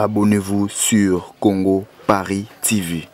Abonnez-vous sur Congo Paris TV.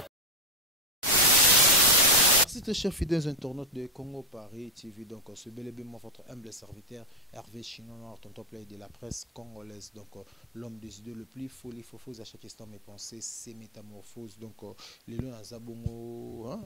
Merci chers fidèles internautes de Congo Paris TV. Donc, ce bel et bien votre humble serviteur Hervé Chinois, tonton play de la presse congolaise. Donc, l'homme des idées le plus folie, faux à chaque instant mes pensées, ses métamorphoses. Donc, les lois Zabongo,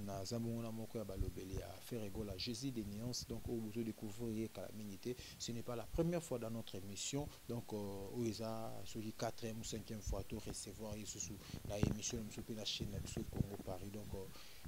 na Zabongo na moko ya balobeli à faire égola Jésus des nuances. Donc, au bout de découvrir calamité, ce n'est pas la première fois dans notre émission. Donc, où ils a sur 4e ou 5e fois tout recevoir ici sous la émission de la chaîne Congo Paris. Donc,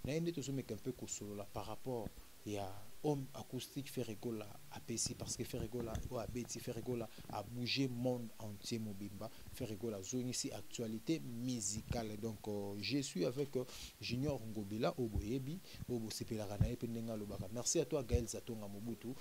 naende tozomeka un peu kosolola par rapport ya homme acoustique Ferregola à PC parce que Ferregola ou à Betty Ferregola a bougé monde entier mobimba Ferregola zone ici actualité musicale. Donc je suis avec Junior Ngobila Oboyebi Obo Sepelaka na ependenga lobaka. Merci à toi Gaël Zatonga Mobutu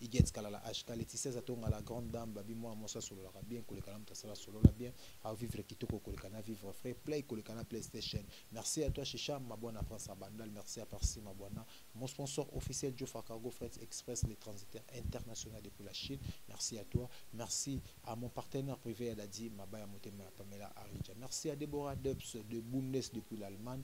Igets Kalala HK Laetitia Zatonga la grande dame babi moi mosa solola bien kolekana mtasala solola bien à vivre kitoko kolekana vivre frère play kolekana PlayStation. Merci à toi Chicha Mabwana France Bandal. Merci à Parsi Mabwana mon sponsor officiel Jofa Cargo Freight Express, les transitaires internationaux depuis la Chine. Merci à toi. Merci à mon partenaire privé Adadi Mabaya Motema Pamela Aridja. Merci à Deborah Dubs de Bundes depuis l'Allemagne.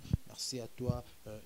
Merci à toi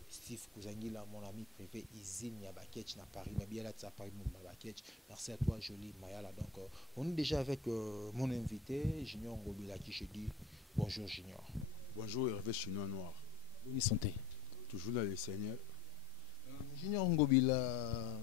Steve Kouzangila, mon ami privé Izine Yabakech na Paris. Mabiala Tsa Paris Mabakech. Merci à toi Jolie Mayala. Donc on est déjà avec mon invité Junior Ngobila qui je dis bonjour Junior. Bonjour Hervé Chinois Noir. Bonne santé. Toujours là le Seigneur. Junior Ngobila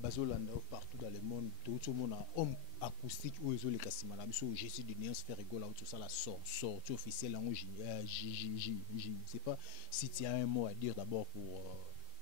Bazolanda partout dans le monde, tout le monde a homme acoustique ou les Kassimana, je suis de Néance Ferregola où tout ça la sortie officielle en je ne sais pas si tu as un mot à dire d'abord pour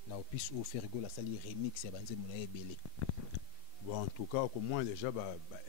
Naopis ou Ferregola sali remix et banze mon belé. Bon en tout cas comme moi déjà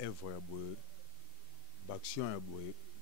œuvre action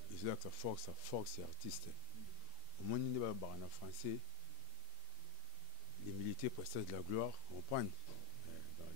c'est là que sa force c'est artiste. Au moins il va en français les militaires prestent de la gloire, on prend dans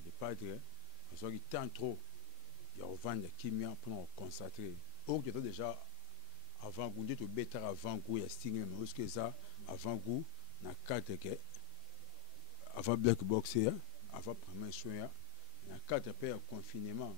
les padres, on soit qui tend trop, il y a revendre qui vient pour nous concentrer. Au que déjà avant goût, tu bêtes avant goût, il y a stingé, mais est-ce que ça avant goût, na quatre que avant black boxer, avant premier soin, na quatre paires confinement,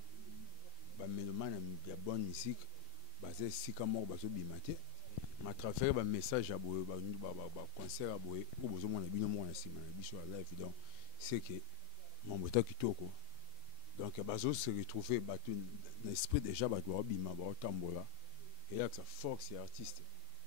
bah mélomane il y a bonne musique, basé si comme on baso bimaté. Ma travers un message à boue concert à boue ou besoin de bien moins si man biso à live donc c'est que mon bota qui toko donc bazo se retrouver battu l'esprit déjà battu bima ba tambola et là que sa force et artiste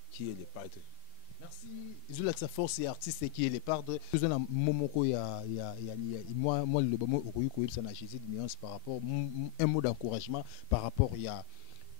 qui est le padre. Merci. Zula sa force et artiste qui est le padre. Zona momoko ya moi le bon okoyi ko yebsa na Jésus de nuance par rapport un mot d'encouragement par rapport ya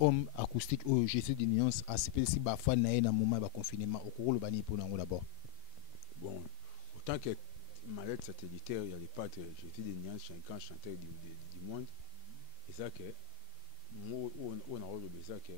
homme acoustique au Jésus de nuance à ce si ba fa na na moment ba confinement au ko le bani pour nango d'abord. Bon, autant que malade satellitaire il y a les padres Jésus de nuance 50 chanteurs du monde et ça que on a rôle de ça que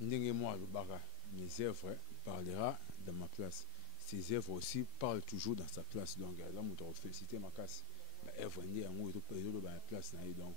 ndenge moi le baga mes œuvres parlera dans ma place. Ces œuvres aussi parlent toujours dans sa place donc là on doit féliciter ma casse ma œuvre ndé en haut de la place na donc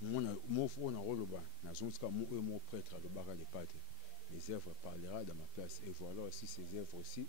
mon on a rôle bas na zonska mon prêtre le baga les padres mes œuvres parlera dans ma place et voilà aussi ces œuvres aussi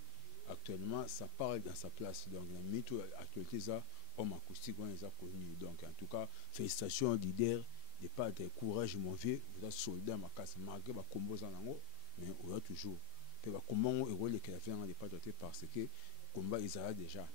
actuellement ça parle dans sa place donc la mythe actualité ça homme acoustique on les a connus donc en tout cas félicitations leader des padres courage mon vieux vous êtes soldat ma casse malgré ma composant en mais on a toujours comment on rôle que la fin des padres parce que combat ils a déjà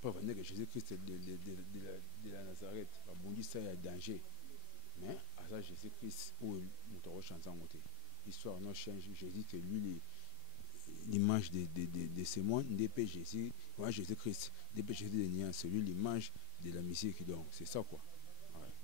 pas venir que Jésus-Christ de la Nazareth va bondir ça il y a danger mais à ça Jésus-Christ où nous chantant l'histoire non change Jésus que lui l'image de ce monde d'épée Jésus moi Jésus-Christ d'épée Jésus de Nia c'est lui l'image de la musique donc c'est ça quoi.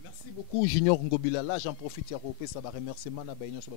Merci beaucoup Junior Ngobila. Là j'en profite à remercier ça va remerciement à Baïnon sur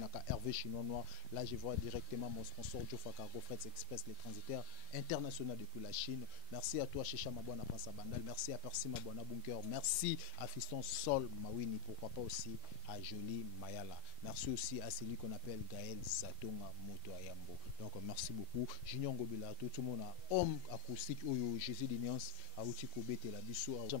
Hervé Chinois Noir. Là je vois directement mon sponsor Jofa Cargo Freight Express les transitaires internationaux depuis la Chine. Merci à toi Chicha Mabwana France Bandal. Merci à Percy Mabwana Bunker. Merci à Fiston Sol Mawini. Pourquoi pas aussi à Jolie Mayala. Merci aussi à celui qu'on appelle Gaël Zatonga Moto Ayambo. Donc merci beaucoup Junior Ngobila. Tout le monde a homme acoustique ou Jésus d'Iniance à Outi Kobete la Bissou. J'en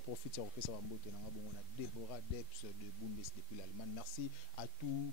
profite à remercier ça va Deborah Debs de Bundes depuis l'Allemagne. Merci à tous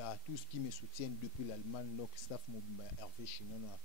à tous qui me soutiennent depuis l'Allemagne, donc staff Mobimba Hervé Chinon, na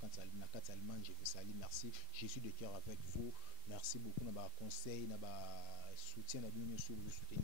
carte Allemagne, je vous salue, merci. Je suis de cœur avec vous. Merci beaucoup na ba conseil, na ba soutien na bien sûr vous soutenir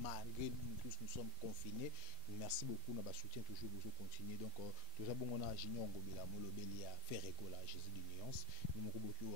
malgré nous tous nous sommes confinés. Merci beaucoup na ba soutien toujours vous continuer. Donc déjà bon on a Junior Ngobila Molobeli à Ferregola Jésus de nuance. Nous beaucoup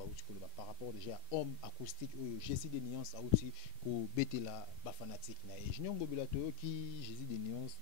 par rapport déjà homme acoustique Jésus de nuance a aussi ko betela ba fanatique na Junior Ngobila to qui Jésus de nuance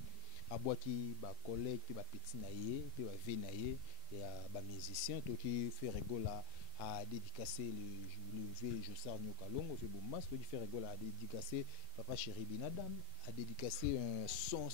a bois qui ba collègue puis ba petit naie puis ba ve naie et ba musicien to qui Ferregola a dédicacé le V. Jossar Nyokalongo, fait bon masse, qui fait rigole, a dédicacé Papa Chéri Binadam, a dédicacé son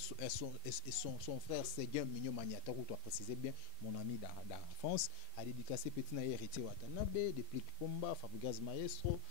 frère Seguin Mignon Maniata, où tu as précisé bien, mon ami d'enfance, a dédicacé Petit Naïe Héritier Watanabe, Deplik Pomba, Fabregas Maestro,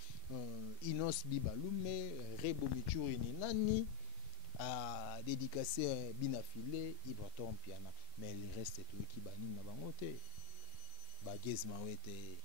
Inos Bibalume, Rebo Michurini Nani, a dédicacé Binafile, Ibraton Piana, mais le reste est tout qui banni na bangote, Bagez Mawete.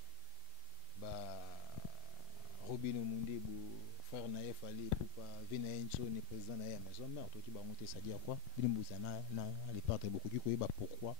Robino Mundebo frère nae fallait pour pas venir une président nae maison mère toi qui va monter ça dire quoi Bilimbouzana na les parties beaucoup qui connaît pourquoi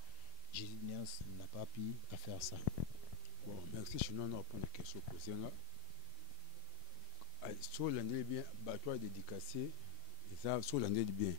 Jésus n'a pas pu à faire ça. Bon, merci sinon on prend la question posée là sur l'année bien toi dédicacé et ça sur l'année bien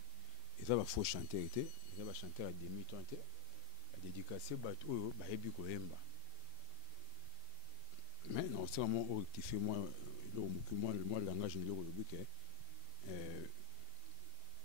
et ça va faut chanter et ça va chanter à demi-temps à dédicacé bateau ba ebi ko emba. Mais non, c'est vraiment rectifier moi le langage de l'Europe que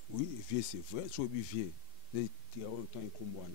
oui, vieux c'est vrai, soit vieux, les tirs autant et comme moi.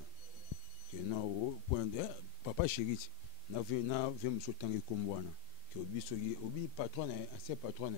Que non, au point de papa chéri, n'a vu monsieur tant et comme moi. Que obi patron assez patron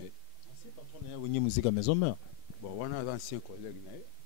oui musique à maison mère. Bon, on a d'anciens collègues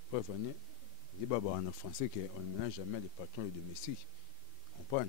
pour venir dit baba en français que on ne mélange jamais les patrons et les domestiques. On prend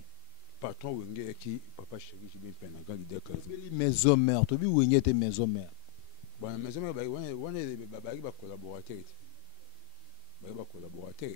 patron wenge qui papa chéri j'ai bien peine quand il dit maison mère to bi wenge était maison mère bon maison mère ba collaborateur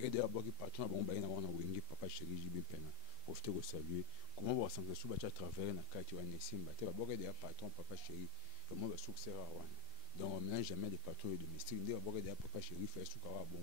et d'abord qui patron bon ba na wenge papa chéri j'ai bien peine pour te saluer comment va sans sous ba travers na carte wa nesimba te ba des patron papa chéri comment va succès à wana donc on mélange jamais les patrons et domestiques d'abord des papa chéri fait sous kawa bon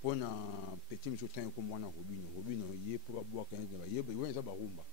pour un petit monsieur temps comme moi na robino yé pour boire quand il va yé ben ça ba rumba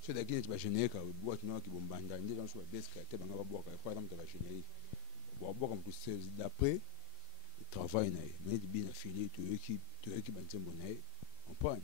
so da kine tu va générer ka boîte noire qui bombanda ndi dans so beska te banga ba boire par exemple va générer boire comme tout c'est d'après travail na mais bien affilé tu qui banzembo na on prend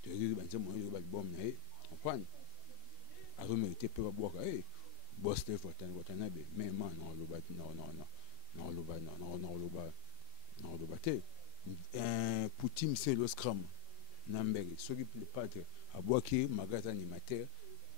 tu qui banzembo na ba bom na on prend a remercier peut ba boire boss te watanabe mais man non lo ba non lo ba te Poutim c'est le scrum Nambeg ceux qui le padre à boire qui magasin animateur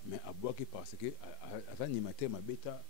mais à boire qui parce que à animateur ma bêta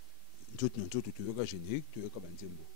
tout tu veux générique tu veux comme banzembo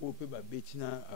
ou peut ba betina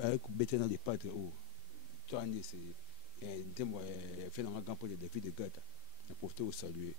avec betina des padres ou tu as dit c'est ndembo fait dans un grand projet de David de Gata na profiter au saluer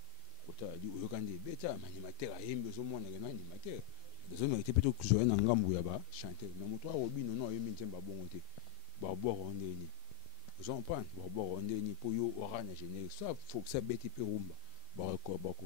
autant dit ou quand des bêta animateur a yembe zo mona na animateur les hommes étaient plutôt jouer dans ngambu ya ba chanter mais moi toi Robino non yembe ndemba bon côté ba boire on est ni on prend ba boire on est ni pour yo ora na générique ça faut que ça bêti pe rumba ba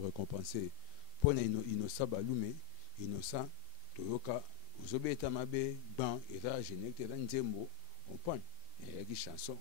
récompenser pour innocent balume innocent toyoka uzobeta mabe ban et ça générique et nzembo on prend et qui chanson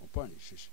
on prend les cherche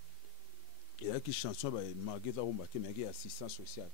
et qui chanson ba marqué ça rumba mais qui assistance sociale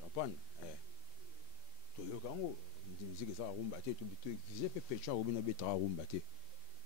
on prend toyoka ngo musique ça rumba te tu j'ai fait pécho robina beta rumba te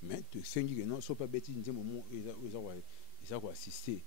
mais tu sais que non so pas bêti nzembo mo ils ont assister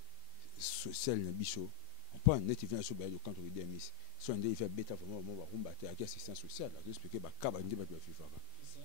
social na biso on prend net vient sur le quand on dit miss so on dit fait bêta vraiment mo ba rumba te assistance sociale là expliquer ba kaba ndi ba fifa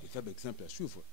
et faire exemple à suivre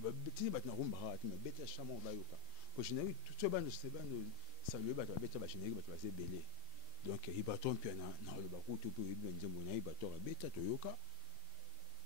ba bêti ba na rumba mais bêta chamon ba yoka pour générer tout ce bande saluer ba bêta ba générer ba c'est belé donc il baton puis na le ba ko tout pour bien nzembo na il baton bêta to yoka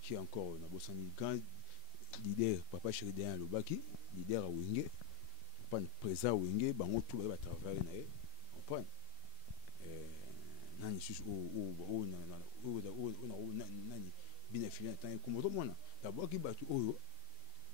qui encore na bosani grand leader papa chéri derrière le baki leader à wenge pas présent wenge bango tout va travailler na on prend nani sus nani bien filé tant comme tout monde d'abord qui batu oyo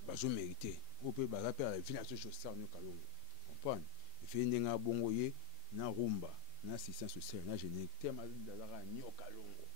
bazo mériter ou peut ba rappel la finance sociale no kalongo on prend il fait ndenga bongo ye na rumba na assistance sociale na générique tema da la nyo kalongo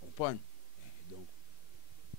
on prend donc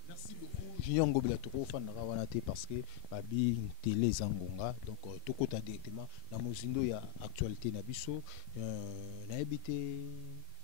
Merci beaucoup. Junior Ngobila Toko fan Rawanate parce que Babi télé Zangonga donc Toko ta directement dans Mozindo ya actualité na biso na habité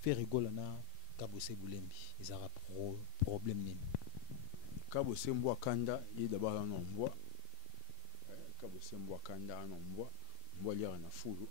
faire rigole na Kabose Boulembi ils aura problème nini Kabose Mbwa Kanda il d'abord un Mbwa Kabose Mbwa Kanda un Mbwa lire na fulu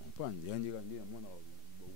on prend yandi randi na mona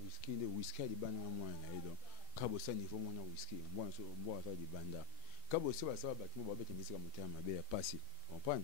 whisky di bana mona na donc Kabose niveau mona whisky Mbwa ça di banda Kabose ba ça bâtiment ba bête musique monter ma belle passer on prend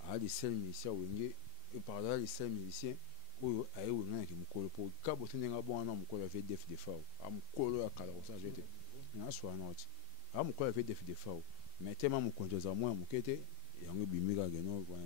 a des seuls musiciens wenge et par là les seuls musiciens oyo aye wenge na kimukolo po Kabose ndenga bon na mukolo avec def de fao am kolo ya kala ça jete na so anoti am kolo avec def de fao mais tellement mon compte za moi mukete yango bimika geno kwa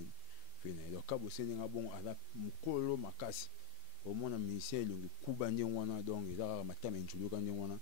fina donc Kabose ndenga bon ala mukolo makasi au moins musicien longi kuba ndi wana donc ezaka matama inchuloka ndi wana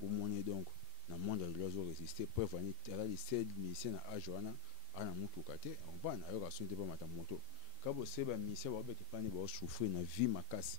au moins donc na monde de l'oiseau résister preuve ani ala les 7 musiciens na âge wana ana mutu kate on va na yoka sonte pas mata moto Kabose ba musicien ba bete pani ba souffrir na vie makasi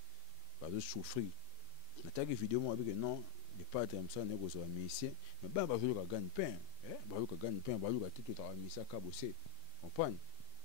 ba souffrir na tagi vidéo mo avec non de pas être comme ça ne ko musicien mais ba yoka gagne pain ba yoka gagne pain ba yoka tout ta musicien Kabose on prend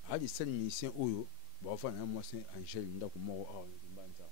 a les 7 musiciens oyo ba fa na moi c'est Angèle ndako mo banza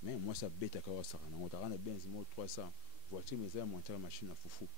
mais moi ça bête ka ça na ngota na benz mo 300 voiture mais ça monter machine à foufou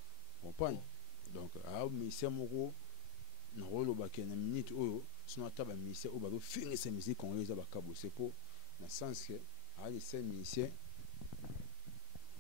on prend donc a musicien moko na rolo ba na minute oyo sino taba musicien o ba do finir ces musiques congolaises ba Kabose po na sens que a les 5 musiciens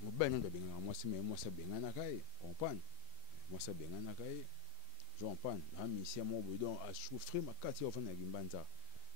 mo ben ndo benga moi c'est mais moi ça benga na kai on prend moi ça benga na kai je on prend un musicien mo donc a souffrir ma kati au fond na gimbanza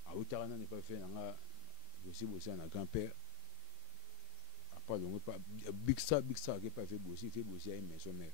a utarana ne pas fait na aussi na grand-père à part donc pas big star qui pas fait bosser à une maison mère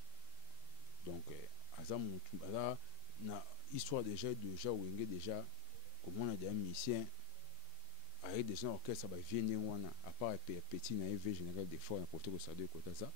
donc azam ala na histoire déjà wenge déjà comme on a des musiciens avec des gens orchestre ba venir wana à part petit na EV général des fois na profiter ko ça de côté ça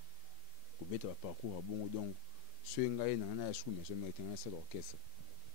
ko mettre un parcours bon donc ce ngai na sous maison mère tena ça orchestre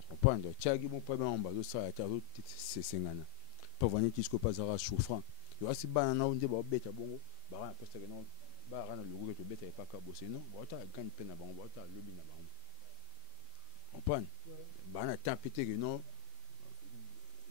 on prend donc tchagi bon pas bien en bas de ça ta c'est sengana pas venir qui ce que pas à souffrant yo asi bana na onde ba beta bongo ba na poste que non ba rana le goût que beta pas Kabose non ba ta gagne peine na bango ba ta lobby na bango on prend ba na tempête que non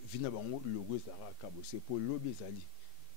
vina bango logo ça ra Kabose pour lobby zali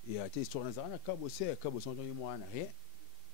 et a été sur na Kabose on dit moi na rien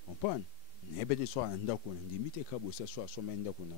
on prend ne bete so na ndako na ndimite Kabose so menda ndako na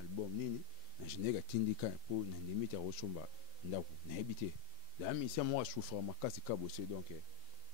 album nini na jenega tindika pour na ndimite rosomba ndako na habité la mission moi souffre makasi Kabose donc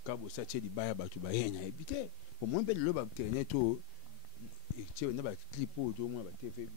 Kabose a di baya batu ba yenya habité pour moi belle le ba keneto et tu na ba clip au moins ba TV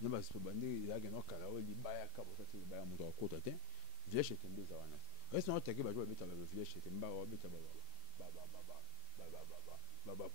na ba so bandi ya geno kala o di baya Kabose ti baya mo ko tete vieille chez tembe za wana est non take ba jo beta ba vieille chez temba o beta ba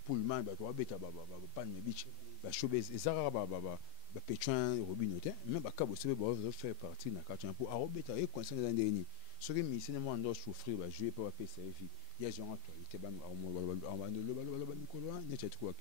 pullman ba to beta ba pan beach ba showbiz ezara ba Pétuin Robinote même ba Kabose ba faire partie na quartier pour arobeta et concerne dans des ce que mi cinéma on doit souffrir ba jouer pas passer vie il y a genre actualité ba le mikolo ne tete quoi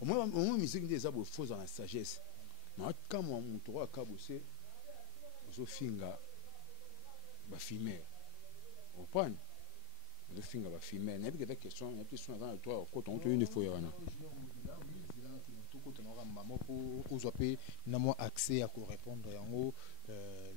au moins musique des abo faux dans la sagesse mais quand moi mon tour à Kabose zo finga ba filmer on prend zo finga ba filmer n'a pas de question n'a plus dans toi quand on te une fois yana aux AP n'a accès à répondre yango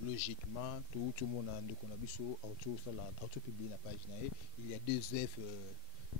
logiquement tout le monde a de konabiso auto publier la page nae il y a 2 F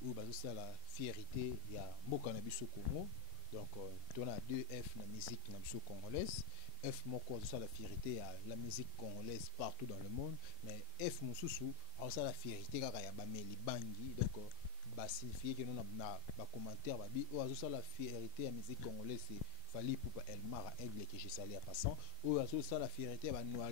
où bazo ça la fierté il y a mboka na biso Congo donc on a 2 F na musique na biso congolaise F moko ça la fierté à la musique congolaise partout dans le monde mais F mususu ça la fierté kaka ya bameli bangi donc ba signifier que nous na ba commentaire ba bi o ça la fierté à musique congolaise c'est Fali pour Elmar Aigle que j'ai salé à passant ou ça la fierté ba noir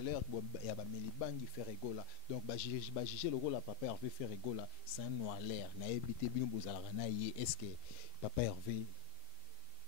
ya ba melibangi faire rigola donc ba juger le rôle papa Hervé faire rigola c'est un noir l'air na éviter bino bozala na yi est-ce que papa Hervé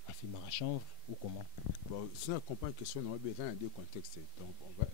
a fait chanvre ou comment bon si on comprend que question on a besoin de deux contextes donc on va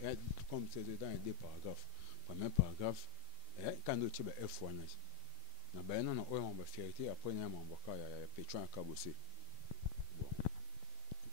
comme c'est dans deux paragraphes premier paragraphe quand on tient F1 na bayana na oyo mba fierté après na mboka ya Pétuin Kabose bon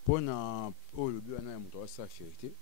pona o le but na muto sa fierté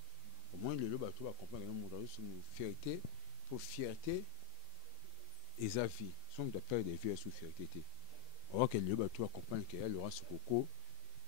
au moins le ba tout va comprendre que muto sur fierté pour fierté et sa vie sont de perdre des vies sous fierté alors que le ba tout va comprendre que elle aura ce coco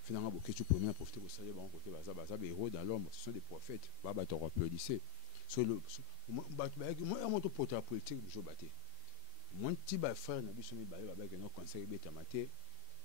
finalement beaucoup tu peux profiter pour ça bon côté baza des héros dans l'ombre, ce sont des prophètes baba te applaudissez sur le moi mon porte politique je battais mon petit frère na biso mi ba que no conseil beta maté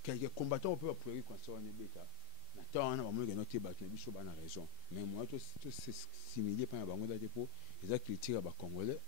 quelques combattants peut appuyer conseil on beta na temps na ba que no te ba na biso ba na raison mais moi tout similaire pas ba ngoda pour les critiques ba congolais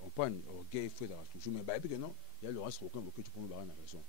on prend orgueil faut toujours mais ba que non il y a le reste aucun que tu peux ba na raison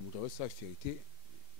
mon ça vérité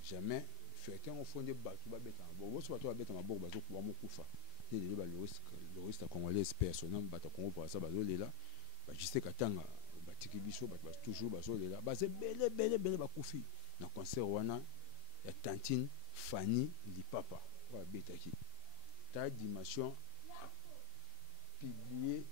jamais fierté on fond des bateaux bêta bon vous bateau bêta ma bourbe bateau pour mon kufa les le reste congolais personnel bateau congo pour ça bateau là ba juste katanga batiki biso bateau toujours bateau là ba c'est belle ba kufi na concert wana ya Tantine Fanny Lipapa wa bêta qui ta dimension publié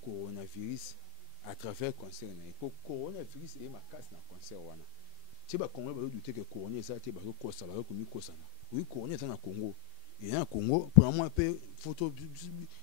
coronavirus à travers concert na coronavirus et ma casse na concert wana si ba Congo ba douter que couronner ça te ba ko ça ba ko mi ko ça oui couronner ça na Congo et en Congo pour moi peu photo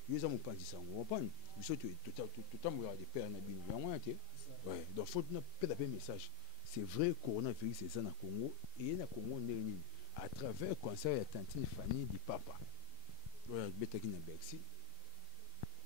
ils ont pas dit ça on pas biso tout mo de père na bino ya moi té ouais donc faut na peut taper message c'est vrai coronavirus c'est ça na Congo et na Congo nini à travers concert ya Tantine Fanny di papa ouais beta ki na Bercy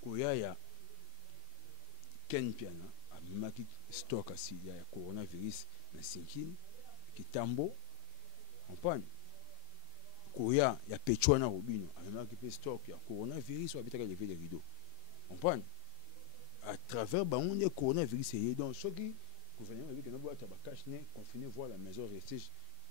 koya ya Ken Piana a maki stock asi ya coronavirus na Sinkini Kitambo on prend koya ya Pechwana Robino amema ki stock ya coronavirus ou bitaka lever les rideaux on prend à travers ba on est coronavirus et donc ceux qui gouvernement avec no boîte ba cache né confiné voir la maison rester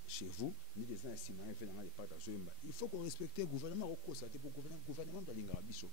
chez vous ni des gens si fait dans les partages il faut qu'on respecte le gouvernement au cause c'est pour gouvernement de l'Ingrabiso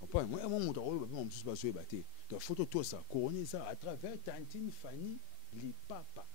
on prend moi mon moto ba mon sous ba so baté donc photo tout ça couronner ça à travers Tantine Fanny Lipapa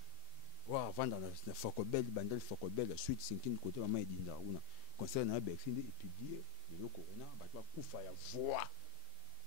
wa vendre na Fokobel bandel Fokobel suite Sinkini côté maman edinda una concert na Bercy et publié le corona ba kufa ya voix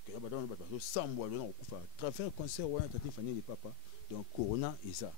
que ba don ba so sambo na kufa à travers concert wana Tantine Fanny Lipapa donc corona et ça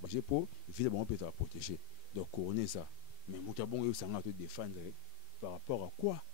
ba j'ai pour évidemment peut être protégé donc corona ça mais mutabongo yo sanga te défendre par rapport à quoi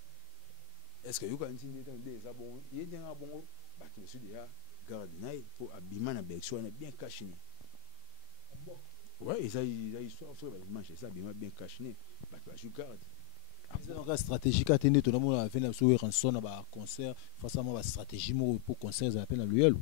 est-ce que yo quand des ça bon il y a un bon ba tu suis déjà garde naï pour abima na Bercy on bien caché. Ouais, ils sont frère manche ça bien caché bah tu garde donc stratégique à tenir tout le monde avec sur rançon ba concert forcément ba stratégie pour concert ça appelle à l'UL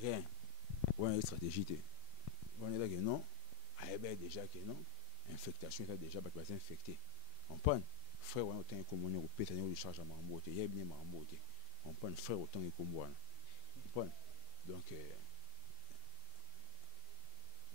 rien ouais stratégie on est là que non ah ben déjà que non infectation ça déjà bah tu vas infecté on prend frère ouais autant comme on est au pétanier au charge à mambote il y a bien mambote on prend frère autant comme moi on prend donc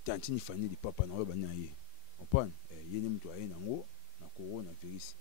Tantine Fanny di papa na bana ye on prend yene muto aye nango na coronavirus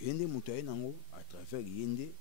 yende muto aye nango à travers yende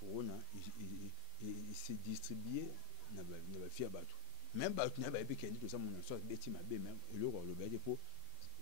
corona il se distribuer na ba fia bato même bato na ba epi kendi to ça mon soit beti mabe même le bete pour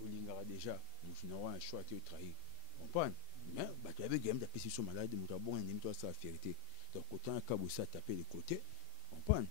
olingara déjà mutu na wa choix te trahir on prend mais bato avec game d'appui sur malade muto bon ennemi toi ça vérité donc autant kabusa taper les côtés on prend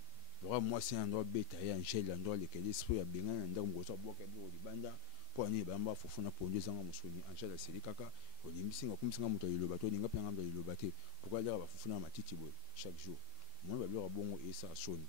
moi c'est un endroit bêta et Angèle endroit lequel esprit a bien un endroit où ça bloque bien au libanda pour aller bamba fofona pour 2 ans musoni Angèle c'est kaka au limisinga comme singa muto yelo bato ninga panga mba yelo baté pourquoi dire ba fofona matiti boy chaque jour moi ba bilo bongo et ça sonne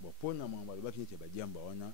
bon pour na mamba ba kinete ba diamba wana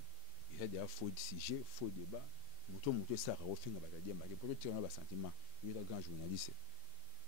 il y a des faux sujet faux débat muto ça ra finga ba diamba pour tirer ba sentiment il y a grand journaliste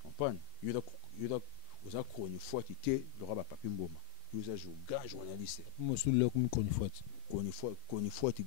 on prend il y a aux chroniques fortité le roi papi mboma nous avons grand journaliste. Moi, je suis là comme Conifoite,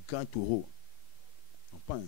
grand taureau. On prend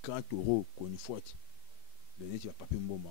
grand taureau, Conifoite. Le net, il va pas plus bon.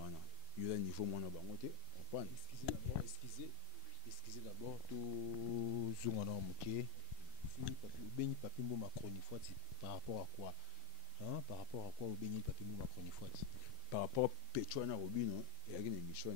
Il y a un niveau moins bas. On prend. Excusez d'abord, tout ce qu'on a moqué. Béni papi mboma Conifoite, par rapport à quoi par rapport à quoi au béni papi mboma Conifoite par rapport à Pechuana Robino, il y a une émission.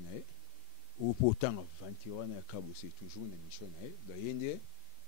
Ou pourtant 21 à Cabo c'est toujours une émission là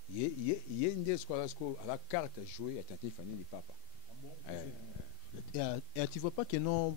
yende scolasco à la carte à jouer à Tantine Fanny di papa et tu vois pas que non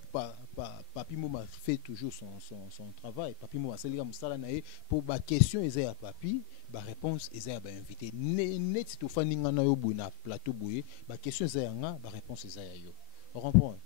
papi moma fait toujours son travail papi moma c'est là musala naé pour ba question ezaya à papi ba réponse ezaya ba invité net to fani ngana yo bouna plateau boye ba question ezaya nga ba réponse ezaya yo on comprend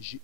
je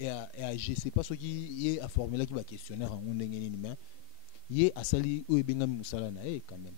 sais pas ce qui est à formuler qui va questionnaire en ndengeni mais yé asali ou benga musala na quand même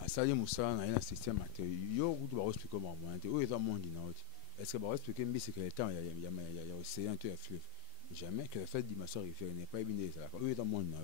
asali musala na système yo ku ba expliquer comment moi o eza monde na oti est-ce que va expliquer mbisi que le temps il y a océan tout est fleuve jamais que le fait dimension référée n'est pas bien ça eux dans monde na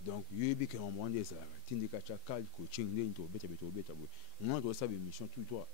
donc yebi que on monde ça tindika cha cal coaching ndento beta boy moi doit ça mission tout toi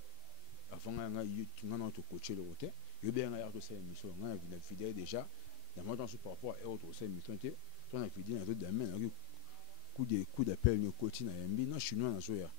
avant nga tu ngana to coacher le côté yebi nga ya to ça mission nga na fidèle déjà dans moi dans ce par rapport à autre ça mission té ton a fidèle dans domaine coup d'appel no coaching na yambi non chinois na soya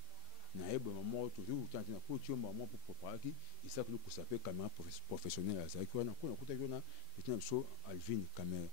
na ebo moment toujours tenter na coach moment pour préparer qui et ça que nous s'appelle caméra professionnel ça qui on a peut-être so Alvin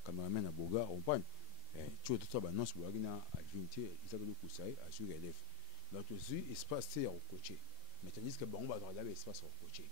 cameraman à Boga on prend tout ça ba non so na Alvin tu et ça que nous conseille assure élève donc aussi espace c'est au coacher mais tandis que bon on va regarder espace au coacher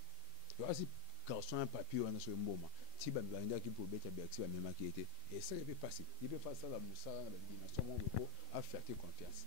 voici garçon un papier on a sur un moment si ba banda qui pour beta ba active même qui était et ça il peut passer il peut faire ça la moussa la dimension mon beaucoup à faire confiance.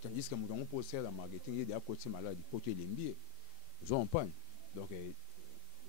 Tandis que nous avons posé la marketing, il y a des côtés malades, pour les billets. Ils ont en panne. Donc,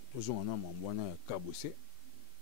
toujours on a mon cabossé.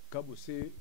Cabossé,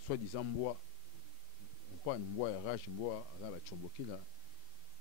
soi-disant, bois. On prend un bois, arrache, un bois, là, la chomboki, là.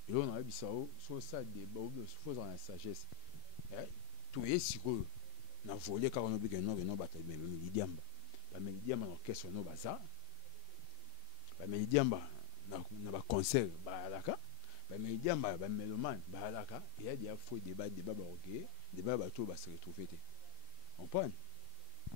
Et là, on a vu ça, sur ça, des baoubs, faut dans la sagesse. Tout est si gros. On a volé car on a vu que non, mais Mélidiamba. Mélidiamba, on a question, on a bazar. Mélidiamba. Na ba concert ba alaka ba média ba mélomane ba alaka il y a des faux débat ba OK débat ba to ba se retrouver té on prend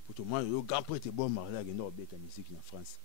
pour tout monde le grand prêtre bon mariage que no beta musique en France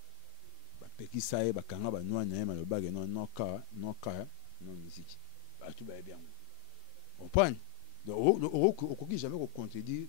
ba peki sae ba kanga ba noa na ma le ba non musique ba tout ba bien on prend donc au qui jamais contredire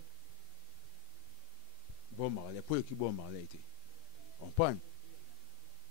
bon mariage pour qui bon mariage était on prend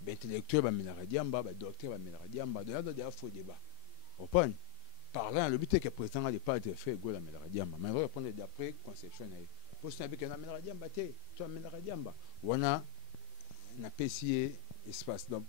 intellectuel ba menaradiamba ba docteur ba menaradiamba de la faux débat on prend parlant le but est que président de pas être fait go la menaradiamba mais on va prendre d'après conception pour ça avec na menaradiamba té toi menaradiamba wana na PC espace donc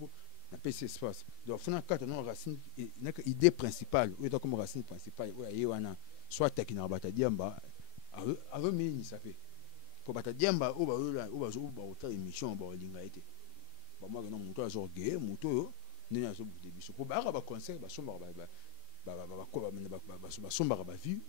na PC espace donc fona quatre non racine na idée principale ou comme racine principale ou ayi wana soit tekina batadiamba avec mini ça fait pour batadiamba ou ba autre émission ba linga été moi que non mon tour azor gay mon tour n'est pas au début pour ba concert ba somba ba somba ba vu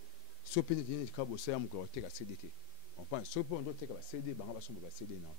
so pénétrer ka bo ça mon côté ka CDT on pense so pour on doit te ka CD ba somba ba CD non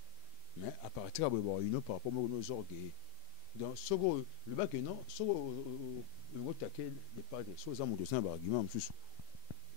mais à partir de ba une par rapport aux orgues donc so le bac non so le taquer les pas so ça mon dossier ba argument monsieur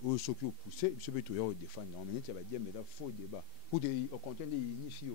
ou ce qui pousser je peux tout défendre non mais tu vas dire mais là faux débat pour au contenu unifié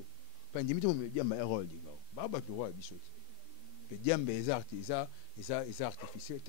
pas une limite me dire ma rôle dit ba tu vois bisous que dire mes artistes ça artificiel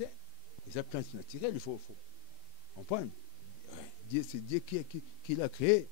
et ça plante naturelle il faut on prend Dieu c'est Dieu qui l'a créé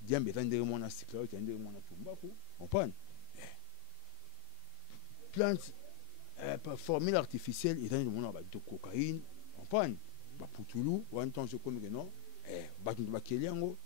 dire mais vendre mon cycle vendre mon tumbaku on prend plante par formule artificielle et dans le monde de cocaïne on prend ba putulu ou entend ce comme que non ba tu ba keliango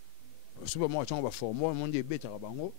super moi on va former monde de bêta bango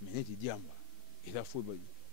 mais tu dis amba il a faut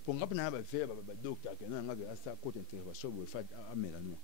pour ngapna ba faire ba docteur que non nga ça côté intervention vous faire amela non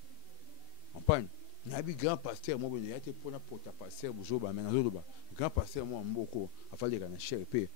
on prend na bi grand pasteur moi il a été pour na porta pasteur vous ba mais na ba grand pasteur moi mboko afale kana cher pe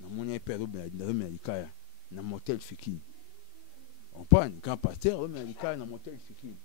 na mon père na melikaya na motel fikini on prend grand pasteur melikaya na motel fikini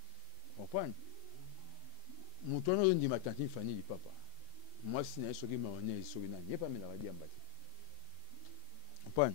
on prend mutono ndi matantine famille papa moi si na soki mayonnaise soki na nie pas me la radiamba on prend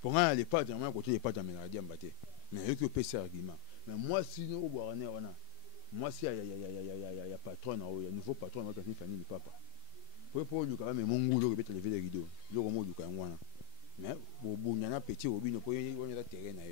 pour un les pas dans côté les pas dans la diambaté mais eux qui peut ces arguments mais moi si nous au borané on moi si il y a patron il y a nouveau patron dans une famille du papa pour lui quand même mon goût le bête lever les rideaux le romo du kan wana mais bon y en a petit au bino pour on y a terrain na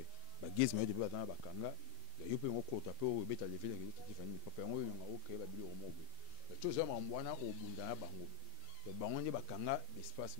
ba gis mais depuis attendre ba kanga yo peut on côté pour bête lever les rideaux de famille papa on y a OK ba bilo romo tout ça mon wana au bunda bango le bango ni ba kanga espace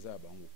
ça bango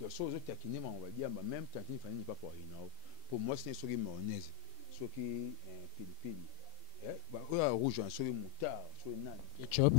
donc so autres taquiner on va dire même tantine famille pas pour moi c'est sur mayonnaise sur qui pili ba rouge sur moutarde sur nan ketchup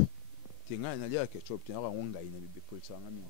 tinga na lia ketchup tinga ngonga ina bebe pour ça ngami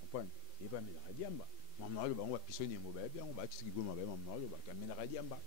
comprendre et pas mais la diamba maman le ba on va pisonner mo ba bien on va tiki goma ba maman le ba mais la diamba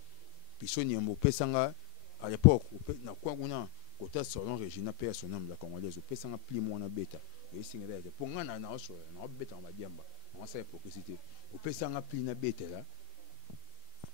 pisonner mo pesanga à l'époque na kwa nguna kota selon Regina Père son nom la congolaise pesanga pli mo na beta et singela pour ngana na so na beta on va diamba on sait pour que c'était au pesanga pli na beta là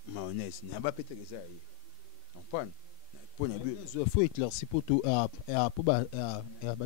mayonnaise n'a pas pété que ça on prend pour na bi il faut éclaircir pour tout pour ba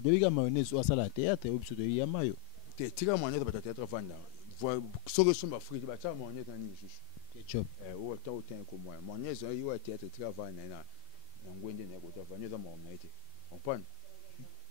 doiga mayonnaise au sala théâtre ou biso ya mayo te tika mayonnaise ba théâtre vanda voit soki somba frite ba cha mayonnaise na ni jusu ketchup o ta o ten ko mo mayonnaise yo théâtre tika vanda na ngwende na ko ta vanda za mo na ite on pan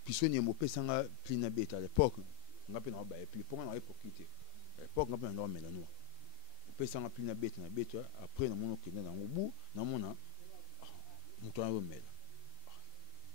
pisoni mo pesanga plina beta à l'époque ngape na ba et puis pour na hypocrite à l'époque ngape na mela no pesanga plina beta na beta après na mono kenda na ngubu na mona mutu na mela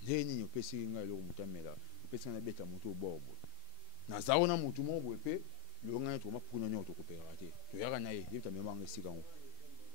ndeni ni pesi nga lo mutu mela pesi na beta mutu bobo na zawo na mutu mo bope lo nga to mapuna nyoto ko perate to yaka na ye yita mema nga sika ngo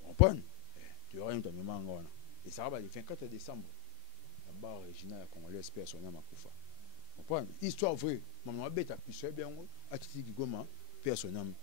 on pan to yaka yita mema nga wana et ça va le 24 décembre la barre originale congolaise personnel makufa on pan histoire vraie maman beta piso bien ngo atiti goma personnel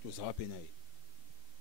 to ça va penaye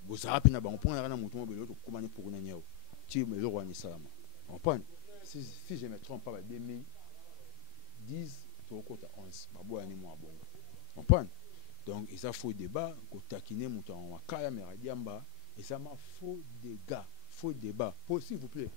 bo ça va pena ba on prend na mutu mo belo to komani pour na nyao ti me lo wani salama on pan si je me trompe pas 2010 to kota 11 babo ani mo abongo on pan donc ça faux débat ko takine mutu en wakaya me radiamba et ça m'a faux débat pour s'il vous plaît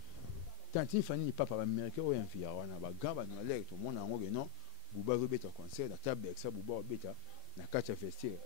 tant il fani ni papa américain ou infia wana ba gamba na lek to mona ngo non buba go beta concert na table ça buba beta na kacha festier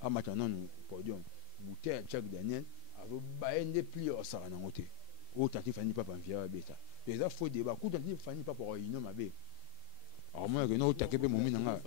a maintenant no podium bouteille Jack Daniel avo baende pli o sara na ngote o tant il fani papa infia beta et ça faux débat ku tant il fani papa réunion mabe alors moi que no takepe momi na nga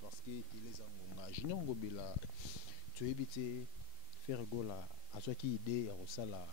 parce que les engagés ngo bela tu éviter faire gola à ce qui idée à ça la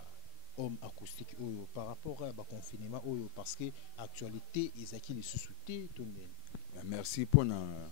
homme acoustique par rapport à confinement parce que actualité ils qui les sous-soutés tout merci pour la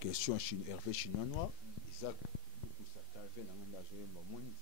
question Hervé chinois noir Isaac beaucoup ça t'avait dans un jouer moni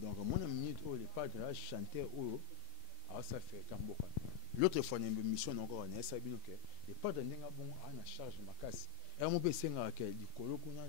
donc mon minute les pas de la chanter alors ça fait tamboka l'autre fois une émission encore on est ça bien OK les pas de n'enga bon à charge ma casse et mon PC nga que likolo kuna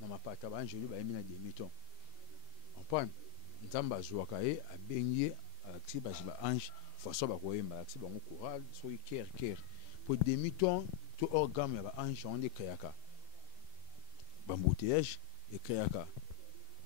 na mapata ba anjelu ba emina demi-temps on prend nzamba zwaka e abengi aksi ba ange façon ba koyemba aksi ba choral so iker pour demi-temps to orgame ba ange on de kayaka bambouteillage et kayaka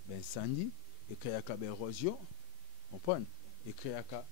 ben sandi et kayaka ben érosion on prend et kayaka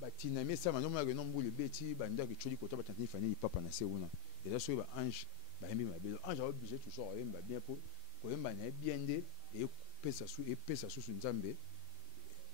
batina mais ça maintenant que non boule beti banda que choli kota batantini fani papa na seuna et là so ba ange ba embi ma be ange a obligé toujours yemba bien pour koyemba na bien de et pesa su nzambe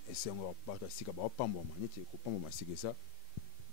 esengo bato sika ba pambo manite ko pambo masike ça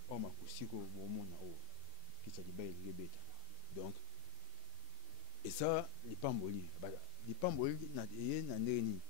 o makusiko bo mona o kisa libai libeta donc et ça les pamboli na ye na ndeni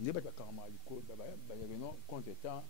ne ba kama liko ba no compte temps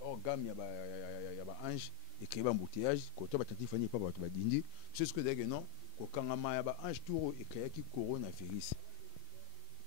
orgame ya ba ange et créer embouteillage ko to ba tenti fani pa ba to ba dindi c'est ce que dire que non ko kanga ma ya ba ange tour et créer qui coronavirus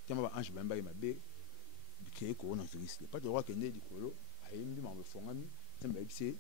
tema ba ange bamba mabe créer coronavirus pas de droit que né du colo ayembi ma fongami temba ebise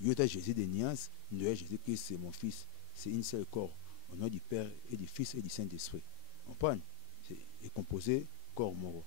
yota Jésus de Nias Noé Jésus Christ c'est mon fils c'est une seul corps au nom du Père et du Fils et du Saint-Esprit on prend c'est composé corps mort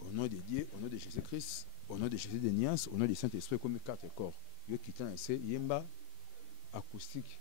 au nom de Dieu au nom de Jésus Christ au nom de Jésus de Nias au nom du Saint-Esprit comme 4 corps yo kitan c'est yemba acoustique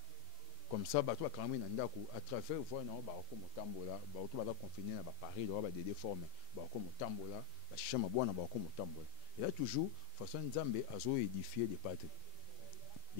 comme ça bato ba kamwe na ndako à travers fois na ba ko motambola ba to ba confiner na ba Paris do ba de forme ba ko motambola ba shama bona ba ko motambola et là toujours façon nzambe azo édifier des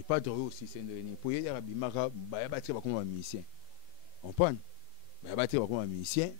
padres aussi c'est une pour y aller bimaka ba ya battre ba comme musicien on prend ba ya battre ba comme musicien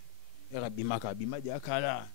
era bimaka bima de akala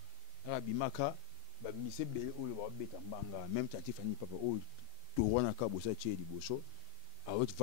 era bimaka ba musicien bele o ba beta mbanga même tati fani papa o to wana ka bosa che di boso avec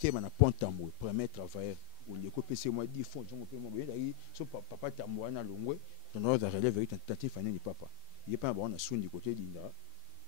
thème na pont tambo premier travailleur ou les copc moi 10 fonds on peut moi bien so papa tambo na longwe ton ordre relève tati fani ni papa il pas bon na sundi côté dinda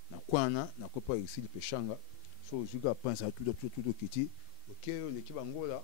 na kwana na kopa exil pechanga so zuga pense à tout kiti OK l'équipe angola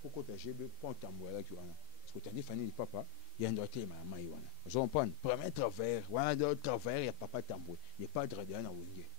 poko ta gb pont tambo là qui wana parce que tati fani ni papa il y a un doigt ma mai wana je comprends premier travailleur wana de travailleur ya papa tambo il pas de na wenge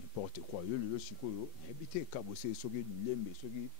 n'importe quoi le sikoyo habité kabose soki lembe soki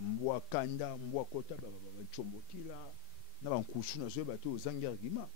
mbwa kanda mbwa kota ba chombo kila na ba nkusu na so ba to zangia gima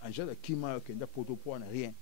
angela kima kenda poto po na rien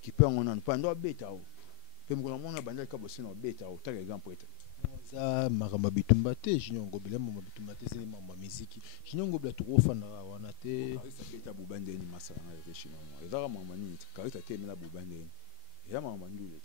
qui peut on en pas ndo beta o pe mko mona banda kabose na beta o ta grand prêtre za makamba bitumba te junior ngobila mama bitumba te c'est mama musique junior ngobila to fanda wana te karisa peta bubande ni masala na reve chino mo ezaka mama ni karisa te mela bubande ya mama ndule.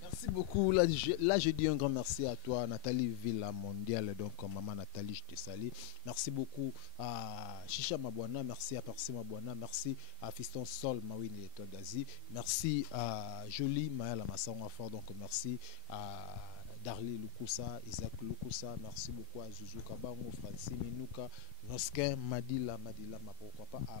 Merci beaucoup. Là, je dis un grand merci à toi, Nathalie Villa Mondiale. Donc, maman Nathalie, je te salue. Merci beaucoup à Chicha Mabouana. Merci à Percy Mabouana. Merci à Fiston Sol Mawini et Gazi. Merci à Jolie Maya Lamassawa Fort. Donc, merci à Darly Lukusa, Isaac Lukusa. Merci beaucoup à Zouzou Kabango, Francis Minouka, Noskin, Madila, ma pourquoi pas, à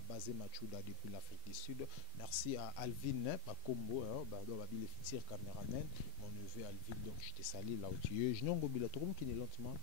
Bazé Machouda depuis l'Afrique du Sud. Merci à Alvin, Pakombo, Babil Fitir, caméraman, mon neveu Alvin, donc je te salue là où tu es. Je n'ai pas qui est lentement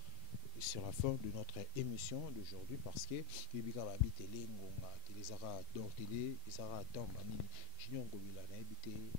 sur la fin de notre émission d'aujourd'hui parce que Bibika Babi Télé, Ngonga, Télésara, donc Télé, Isara, Dambani, je n'ai pas habité.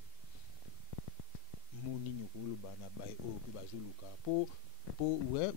Moni nyokolo bana bay o pe bazoluka po ouais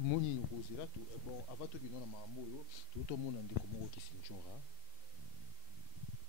moni nyokolo là tout bon avant to bino na mambo to mona ndeko moko kisinchora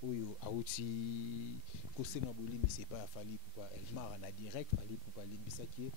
oyo auti kosenga bolimi c'est pas fali pour el mara na direct fali pour limbisa ki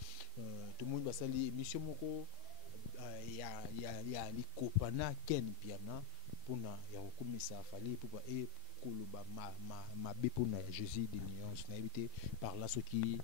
tout le monde basali émission moko ya likopana ken piana pona ya kokomisa fali pour e koloba ma bepona Jésus de nuance na évité par là ce qui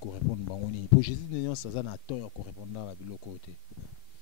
correspond bangoni pour Jésus de nuance ça na temps ya correspondre à biloko côté.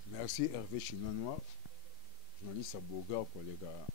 Merci Hervé Chinois Noir journaliste à Boga pour les gars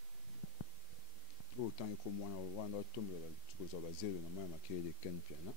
autant que moi on a tombé tout ça basé na ma makere de Ken Piana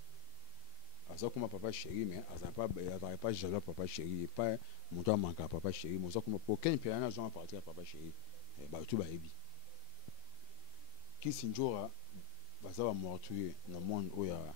asa comme papa chéri mais asa pas jaloux papa chéri et pas mon temps manque papa chéri moi ça comme pour Ken Piana j'en partir à papa chéri ba tout ba ebi Kisinjora bazaba mortué dans le monde où il y a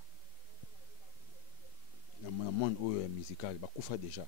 dans le monde où il y a musical bakufa déjà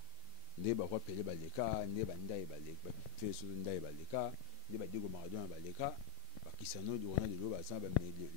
ndé ba kwa pele baleka ndé banda e baleka fait so nda e baleka ndé ba digo Maradona baleka ba Cristiano Ronaldo de lo ba sa ba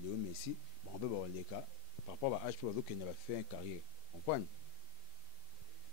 Léo Messi ba on peut ba baleka par rapport à HP bazo kenya ba fait une carrière comprendre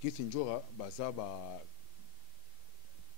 Kisinjora bazaba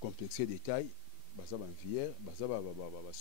complexé détail bazaba vieux bazaba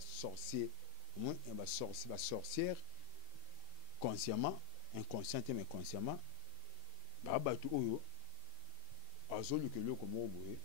sorcier au moins un sorcière consciemment inconscient mais consciemment ba tout oyo azolu que le comme oboé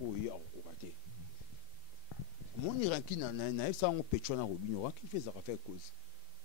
oyi akokate mon iranki na ça on pecho na Robino qui fait ça faire cause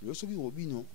le soki Robino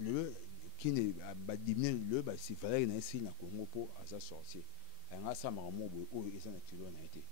le qui ne ba diminuer le ba si fallait na ici na Congo pour asa sorcier nga ça ma mo boy oyo esa na tilo na été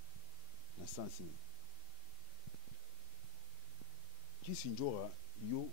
na sens ni Kisinjora yo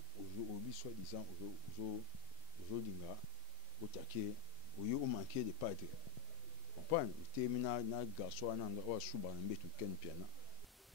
obi soit disant ozo dinga otake oyo o manquer de padre comprendre termina na garçon na o suba na mbetu Ken Piana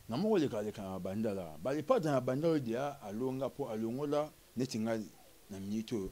na mo le kale kana banda la ba le padre na banda dia alonga po alongola netinga na minito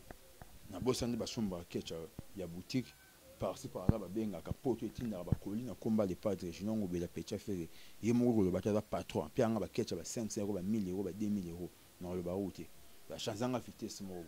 na bosande basumba kecha ya boutique par-ci par-là babenga ka poto etinda ba kolina komba le padre jinongo bela pecha fere ye mo lo bataza patron pianga ba kecha ba 500 euros ba 1000 euros ba 2000 euros na le ba route ba chanzanga vitesse mo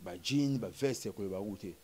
ba jean ba veste ko le ba route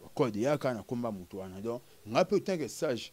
ba code yaka na komba mutu wana donc ngape tant que sage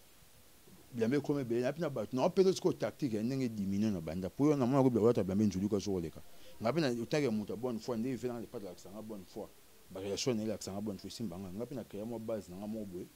biambe comme be na pina ba no peut être tactique ndenge diminuer na banda pour na mona ko ba wata biambe njulu ko so leka ngape na tant que mutu bonne foi ndenge fait dans le pas de l'accent bonne foi ba relation na l'accent bonne foi simbanga ngape na créer mo base na mo boy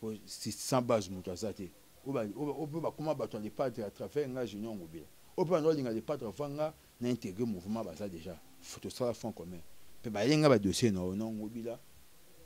pour si sans base mutu azate o ba comment battre les padres à travers nga junior ngobela o peut no linga les padres fanga na intégrer mouvement baza déjà photo ça fond commun pe ba yenga ba dossier no ngobila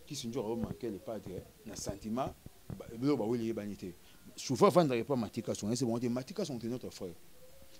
Kisinjora o manquer les padres na sentiment ba ba wili banité souvent vendre pas matika son c'est bon matika sont notre frère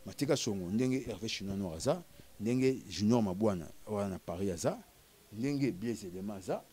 matika son ndenge Hervé Chinois Noir za ndenge junior mabwana wana Paris za ndenge Blaise de Maza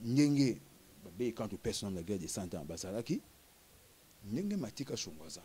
ndenge babe quand personne la guerre de 100 ans basalaki ndenge matika son za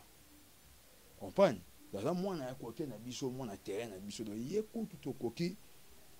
comprendre dans moi na côté na biso moi na terrain na biso do yeko tout koki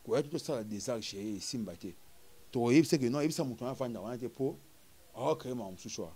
ko ya tout ça des arts chez Simbate to yebse que non yebsa mutu na fanda wana te po o créer ma msusoa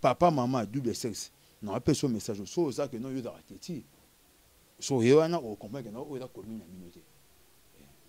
papa maman double sexe non appelle son message so ça que non yo da teti so yo wana o comprendre que non o da commune na minute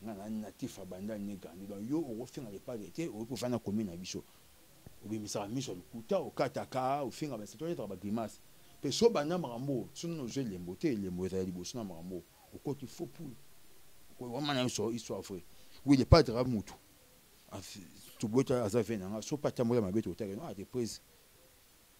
na natif abanda ne gandi donc yo o finga le pas été o pour faire na commune na biso o bi misala miso le kuta o kataka o finga ba c'est toi ba grimace pe so bana marambo so no je lembote lembo za liboso na marambo o ko tu faux pour vraiment so histoire vrai oui les padres mutu to bota azafe na so pas tamola mabeto otaka no a des prises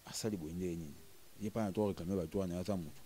asali boyende nini il pas to réclamer ba toi na za mutu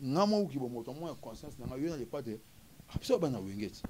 na mo ki bo moto mo conscience na yo na les padres so bana wengeti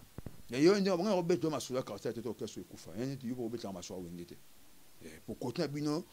ya yo ndio banga obeto masula ka sa teto keso ekufa yani tu yo obeto maswa wengeti pour continuer bino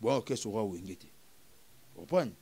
bon keso wa wengeti comprendre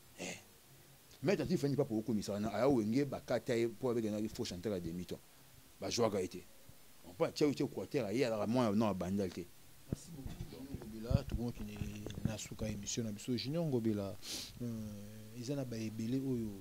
mais tant il finit pas pour commissaire na aya wenge bakata pour avec na il faut chanter à demi-temps ba joie ga été on pas tiens tu quartier à hier à moi non bandalité. Merci beaucoup Ngobila tout le monde qui na suka émission na biso Junior Ngobila izana ba ebele oyo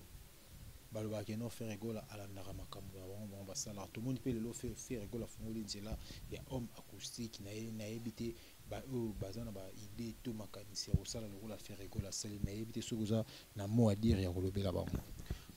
baloba ke no faire rigole à la ndara makambo bon ba sala tout le monde peut le faire rigole à fongoli nzela ya homme acoustique na ebité ba o bazana ba idée to mécanicien au sala le rôle faire rigole à sali na ebité sokoza na mot à dire ya kolobela ba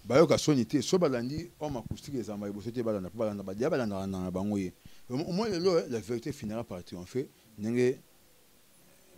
Bayo ka sonité so balandi homme acoustique ezamba ibosote balanda ba dia balanda na bango ye au moins la vérité finira par triompher ndenge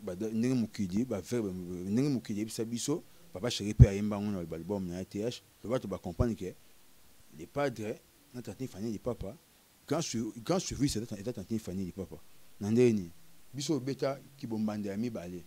ndenge mukidi ba verbe ndenge mukidi bisa biso papa chéri pe ayemba ngona album na TH le bato ba comprendre que les padres na tantine famille du papa quand suivi c'est tantine famille du papa nandeni biso beta ki bombande ami balé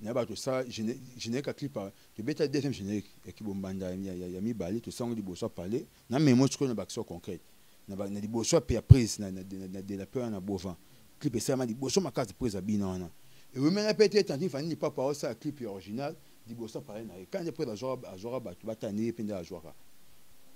na bato ça générique à clip de beta deuxième générique ki bombande ya mi balé to sango liboso parler na mémo tu connais baction concrète na liboso pe prise na de la peur na bovan clip ça ma liboso ma case prise abina na et oui mais peut-être tantine famille du papa ça clip original liboso pareil na quand après la joie bato batani penda la joie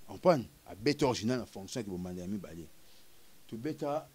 on prend à beta original en fonction ki bombande ami balé to beta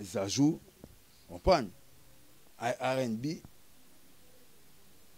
Zazou, on prend R&B,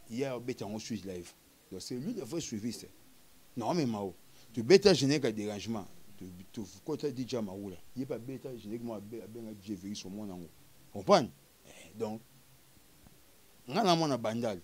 hier bêta on suit live. Donc c'est lui le vrai suivi. Normalement, tu bêta générique à dérangement, tu côté DJ Maoula, il n'y a pas bêta générique moi bien DJ sur mon angle. On prend donc on a mon bandal,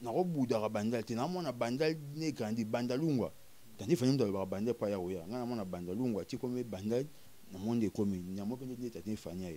na robu da bandal, tu na mon bandal ne grandi bandalungwa. Tandis que nous devons bandal pas ya oya, on a mon bandalungwa, tu comme bandal. Na monde comme na mo pende neta te fanya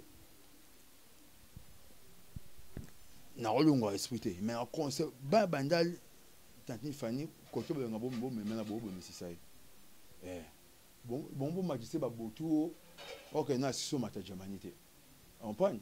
na rolungo expliquer mais en concept ba bandal tantini fani côté ba ngabo mbo mais na bo misisai bon magistrat ba botu OK na so mata jamanité on prend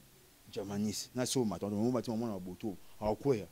jamanis na so mata on mati mo na botu a quoi et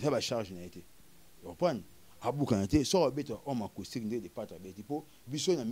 ça ba charge na été on prend abuka na te so beto on ma acoustique de pata be tipo biso na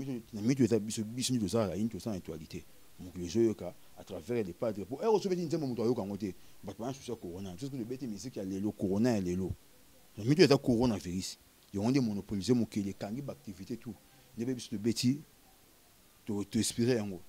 mitu za biso ni za la into sans actualité donc les jeux à travers les padres pour ero so beti nzembo muto ayoka ngote but pas sur corona parce que le beti musique ya lelo corona ya lelo na mitu za corona virus yo onde monopoliser mo kele kangi ba activité tout ne be biso de beti to inspirer yango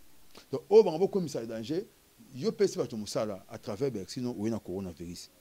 donc o bango comme ça danger yo pesi ba to musala à travers sinon o na coronavirus.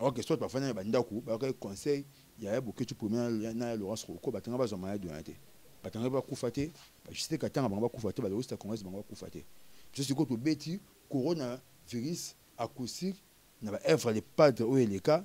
Alors que soit parfois na bandako ba conseil il y a beaucoup de première na Laurence Roko batanga ba zoma de nate batanga ba kufate ba juste ka tanga ba kufate ba le host congrès ba kufate je suis contre beti corona virus acoustique na ba œuvre les padres ou les cas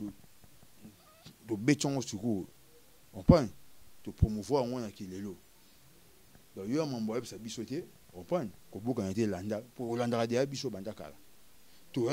de béton sur on prend to promouvoir on a qui lelo donc yo mon boy ça bisoté on prend ko boka nate landa pour landa de biso bandaka to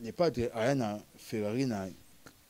les padres a na Ferrari na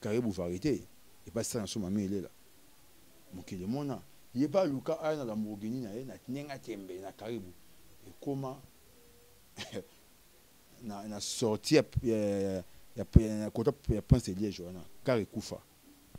Caribou Varité et pas ça en somme mais il est là mon qui le mona il est pas Luca a na Lamborghini na tenga tembe na Caribou et comment na sorti ya kota ya Prince Liège wana car kufa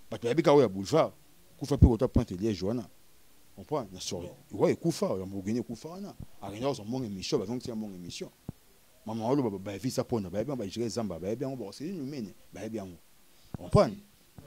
bato ya bika ya boulevard kufa pe kota Prince Liège wana on prend na sorti ouais kufa Lamborghini kufa wana arena zo mon émission ba donc c'est mon émission maman olo ba vie ça pona ba bien ba gérer zamba ba bien bon c'est une humaine ba bien on prend.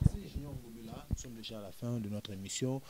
Merci Junior Ngobila, nous sommes déjà à la fin de notre émission.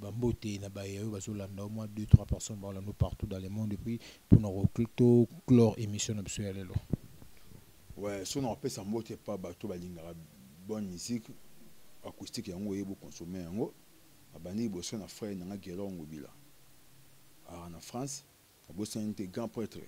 Bambote na baye bazolanda au moins 2-3 personnes nous partout dans le monde depuis pour nous clore émission na biso ya lelo. Ouais, so on peut ça mbote pas bato balingara bonne musique acoustique yango yebo consommer yango abandi boso na frère na Guélo Ngobila. Alors en France, boso un grand prêtre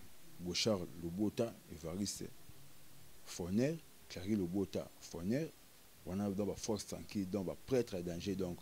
Bochard Lobota Évariste Fournier, Clary Lobota Fournier, on a dans la force tranquille, dans le prêtre danger donc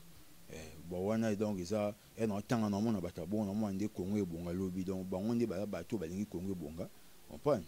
on a donc ça et dans temps on a bata bon on a des Congo bonga lobby donc on est bateau balingi Congo bonga on prend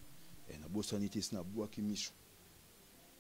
et na bosanité na bois qui michu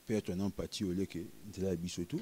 peut-être un empathie au leke de la biso tout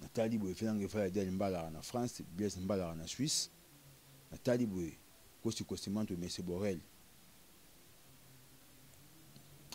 Nathalie Boy Fenang Fala Del Mbala en France, Blaise Mbala en Suisse. Nathalie Boy, Kosi Kostimanto Messe Borel.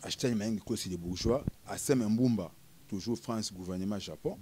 Acheter Maïng Kosi des bourgeois. Assem Mbumba, toujours France, gouvernement Japon.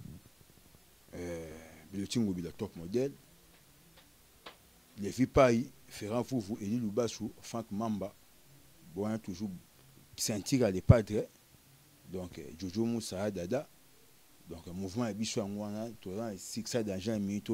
Bilotingo Bila top modèle. Les Vipaï, Ferrand Foufou, Elie Lubassou, Franck Mamba. Bon, toujours sentir les padres. Donc, Jojo Moussa Dada. Donc, le mouvement est bien en Torrent, 600 d'argent minutes,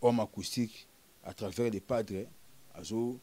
homme acoustique, à travers les padres, azo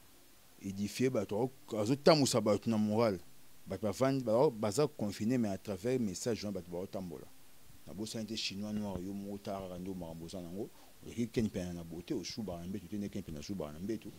édifié, azo tamu sabat na moral, baza confiné, mais à travers message, bato tambola. Na bossa inte chinois noir, yo mota rando marambosa nango, et ken pena na beauté, au chouba en betu, tene ken pena chouba en betu,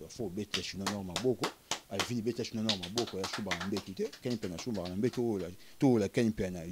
il faut bête chinois noir maboko. Alvini beta chino na maboko ya shuba mbetu te ken pena shuba na mbetu to la ken pena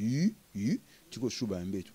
tiko shuba mbetu.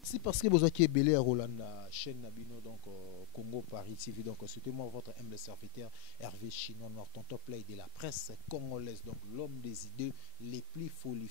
C'est parce que vous avez belé à Roland, chaîne Nabino, donc Congo Paris TV. Donc c'était moi votre humble serviteur Hervé Chinois Noir, tonton play de la presse congolaise. Donc l'homme des idées les plus folies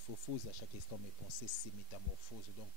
à chaque instant mes pensées c'est métamorphose. Donc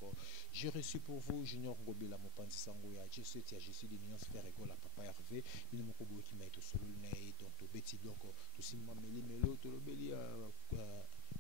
j'ai reçu pour vous Junior Ngobila Mopanzi Sangoya, je suis de l'Union Sphère Égole à Papa Hervé, une mokobo qui m'a été solo né tonton Betty donc tout simplement melo to le beli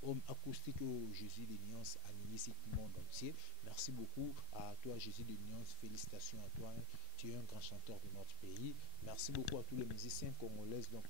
homme acoustique au Jésus de Nuance animé ce monde entier. Merci beaucoup à toi Jésus de Nuance, félicitations à toi, tu es un grand chanteur de notre pays. Merci beaucoup à tous les musiciens congolais donc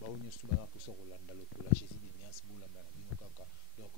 baonyo subara pour ça Rolanda lokola Jésus de Nuance bolanda na bino kaka donc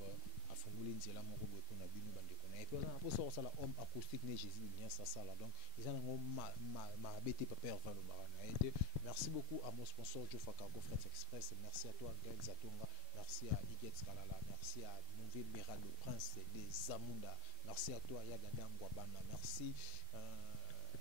à fongoli nzela moko boye pona bino bande kona et puis pour ça ça la homme acoustique né Jésus de Nuance ça là donc ils ont ma bête papa Hervé le barana été. Merci beaucoup à mon sponsor Joe Fakako Fret Express, merci à toi Gaël Zatonga, merci à Iguet Kalala, merci à Nouvé Mera le prince des Zamunda, merci à toi Yadada Ngwabana, merci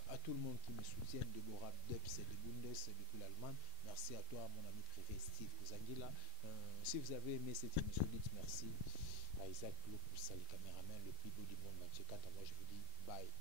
à tout le monde qui me soutient, Deborah Debs et de Bundes depuis l'Allemagne, merci à toi mon ami privé Steve Kouzangila. Si vous avez aimé cette émission, dites merci à Isaac Blou pour ça, les caméramans le plus beau du monde entier. Quant à moi je vous dis bye.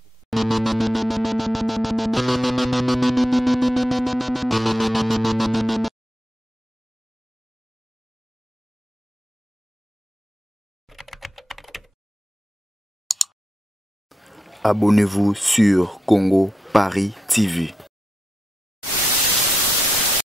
Abonnez-vous sur Congo Paris TV.